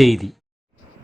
செய்தி.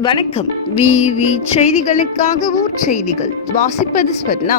வணக்கம். விவி செய்திகளுக்காக ஊர் செய்திகள் வாசிப்பது ஸ்வர்ணா.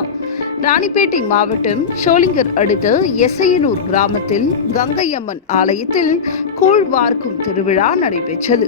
ராணிப்பேட்டை மாவட்டம் ஷோலிங்கர் அடுத்த எசையனூர் கிராமத்தில் கங்கையம்மன் ஆலயத்தில் கூழ் வார்க்கும் திருவிழா நடைபெற்றது.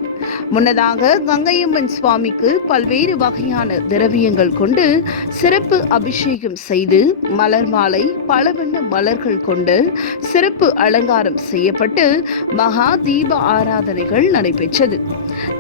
முன்னதாக கங்கையம்மன் சுவாமிக்கு பல்வேறு வகையான திரவியங்கள் கொண்டு சிறப்பு அபிஷேகம் செய்து மலர் மாலை, பலவண்ண மலர்கள் கொண்டு சிறப்பு அலங்காரம் செய்யப்பட்டு மகா தீப ஆராதனைகள் நடைபெற்றது.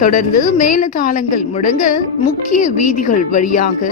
தொடர்ந்து மேலதாளங்கள் முழங்க முக்கிய வீதிகள் வழியாக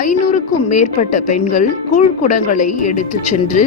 500க்கும் மேற்பட்ட பெண்கள் கூழ்குடங்களை எடுத்துச் சென்று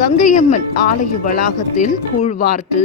கங்கையம்மன் ஆலய வளாகத்தில் கூழ் வார்த்து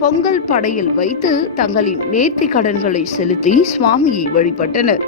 பொங்கல் படையல் வைத்து தங்களின் நேர்த்தி கடன்களை செலுத்தி சுவாமியை வழிபட்டனர்.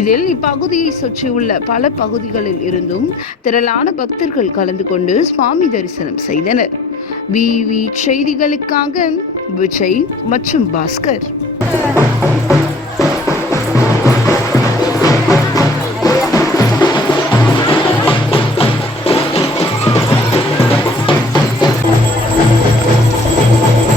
இதில் இப்பகுதியை சுற்றியுள்ள பல பகுதிகளில் இருந்தும் திரளான பக்தர்கள் கலந்து கொண்டு சுவாமி தரிசனம் செய்தனர். விவி செய்திகளுக்காக விஜய் மற்றும் பாஸ்கர்.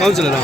கவுன்சிலரா